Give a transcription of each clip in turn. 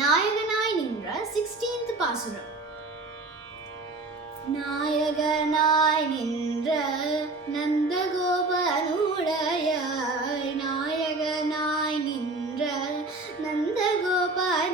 நாயகனாய் நின்ற 16th பாசுரம். நாயகனாய் நின்ற நந்தகோபனுடையாய், நாயகனாய் நின்ற நந்தகோபனுடையாய்,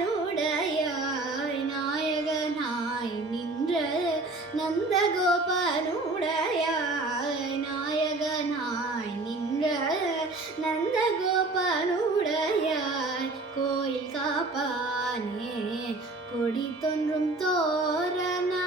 நாயகனாய் நின்ற நந்தகோபனுடையாய், நாயகனாய் நின்ற நந்தகோபனுடையாய், கோயில் காப்பானே கொடி தோன்றும் தோரணா,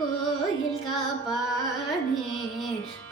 கோயில் காப்பானே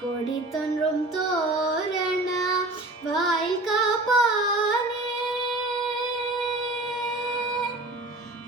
கொடி தோன்றும் தோரணா, வாயில் காப்பானே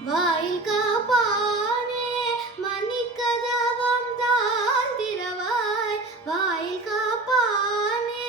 வாயில் காப்பானே மணிக்கதவம் தாழ்ந்திரவாய், வாயில் காப்பானே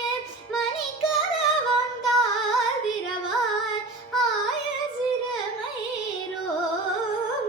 மணிக்கதவம் தாழ்ந்திரவாய், ஆய சிரமேரோ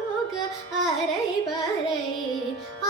முக அரை பறை,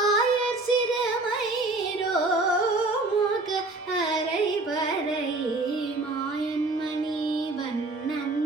ஆயர் சிரமேரோ முக அரை பறை, மாயன்மணி வண்ணன்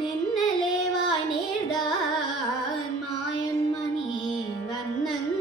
நென்னலேவாய் நேர்தான், மாயன்மணி வண்ணன்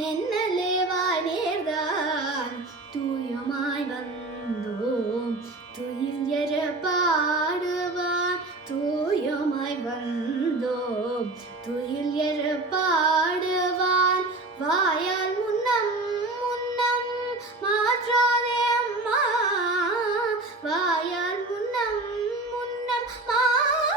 நென்னலேவாய் நேர்தான், தூயமாய் வந்தோம் துயில் எழ பாடுவான், தூயமாய் வந்தோம் துயில் எழ பாடுவான், வாயா